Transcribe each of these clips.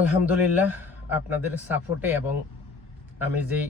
আলহামদুলিল্লাহ, আপনাদের সাপোর্টে এবং আমি যেই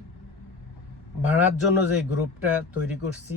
ভাড়ার জন্য যে গ্রুপটা তৈরি করছি,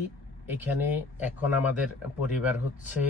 এখানে এখন আমাদের পরিবার হচ্ছে,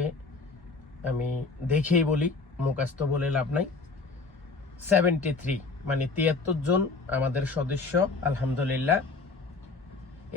আমি দেখেই বলি, মুখস্থ বলে লাভ নাই, 73, মানে 73 জন আমাদের সদস্য। আলহামদুলিল্লাহ,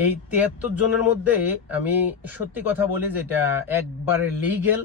এই 73 জনের মধ্যে আমি সত্যি কথা বলি, যেটা একবারে লিগেল,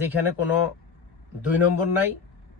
যেখানে কোনো 2 নম্বর নাই,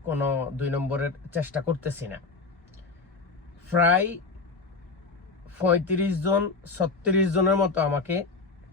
কোনো 2 নম্বরের চেষ্টা করতেছি না। প্রায় 35 জন 36 জনের মতো আমাকে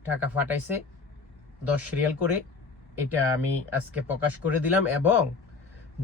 টাকা পাঠাইছে 10 রিয়াল করে। এটা আমি আজকে প্রকাশ করে দিলাম, এবং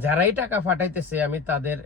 যারাই টাকা পাঠাইতেছে আমি তাদের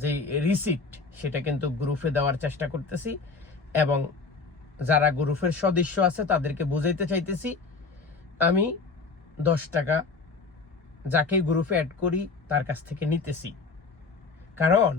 যে রিসিপ্ট সেটা কিন্তু গ্রুপে দেওয়ার চেষ্টা করতেছি, এবং যারা গ্রুপের সদস্য আছে তাদেরকে বুঝাইতে চাইতেছি আমি 10 টাকা যাকে গ্রুপে অ্যাড করি তার কাছ থেকে নিতেছি। কারণ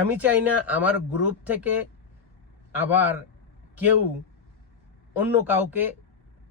আমি চাই না আমার গ্রুপ থেকে আবার কেউ অন্য কাউকে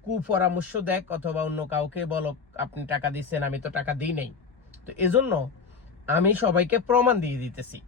কুপরামর্শ দেয়, অথবা অন্য কাউকে বলো আপনি টাকা দিচ্ছেন, আমি তো টাকা দিই নাই। তো এজন্য আমি সবাইকে প্রমাণ দিয়ে দিতেছি।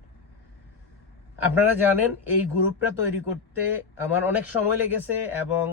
আপনারা জানেন এই গ্রুপটা তৈরি করতে আমার অনেক সময় লেগেছে, এবং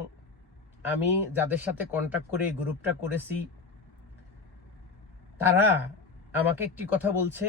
আমি যাদের সাথে কন্ট্যাক্ট করে এই গ্রুপটা করেছি তারা আমাকে একটি কথা বলছে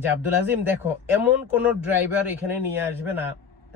যে আব্দুল আজিম, দেখো, এমন কোনো ড্রাইভার এখানে নিয়ে আসবে না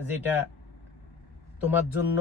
যেটা তোমার জন্য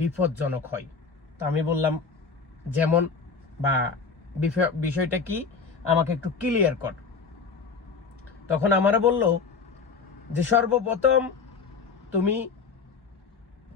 বিপজ্জনক হয়। তো আমি বললাম যেমন, বা বিষয়টা কি, আমাকে একটু ক্লিয়ার কর। তখন আমারা বলল যে সর্বপ্রথম তুমি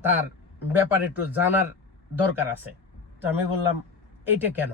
তার ব্যাপারে একটু জানার দরকার আছে। তো আমি বললাম এইটা কেন?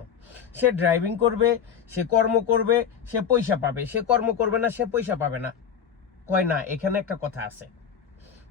সে ড্রাইভিং করবে, সে কর্ম করবে, সে পয়সা পাবে, সে কর্ম করবে না, সে পয়সা পাবে না। কয় না, এখানে একটা কথা আছে।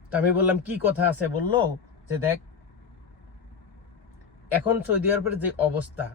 তো আমি বললাম কি কথা আছে? বলল যে দেখ, এখন সৌদি আরবের যে অবস্থা,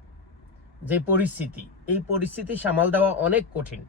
যে পরিস্থিতি, এই পরিস্থিতি সামাল দেওয়া অনেক কঠিন।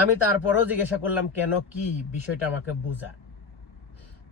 আমি তারপরেও জিজ্ঞাসা করলাম কেন, কি বিষয়টা আমাকে বুঝা।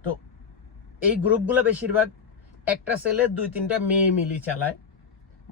তো এই গ্রুপগুলো বেশিরভাগ একটা ছেলে 2-3টা মেয়ে মিলি চালায়,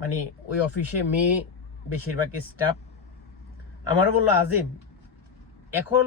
মানে ওই অফিসে মেয়ে বেশিরভাগ স্টাফ। আমার বললো আজিম, এখন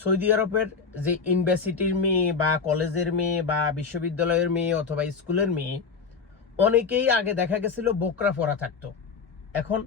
সৌদি আরবের যে ইউনিভার্সিটির মেয়ে বা কলেজের মেয়ে বা বিশ্ববিদ্যালয়ের মেয়ে অথবা স্কুলের মেয়ে, অনেকেই আগে দেখা গেছিল বোকরা পরা থাকতো, এখন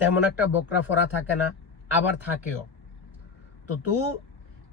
তেমন একটা বোকরা পরা থাকে না, আবার থাকেও। তো তুই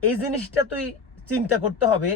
এই জিনিসটা তুই চিন্তা করতে হবে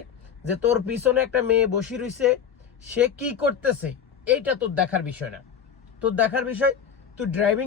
যে তোর পিছনে একটা মেয়ে বসে রইছে, সে কি করতেছে, এইটা তোর দেখার বিষয় না। তোর দেখার বিষয় তুই ড্রাইভিং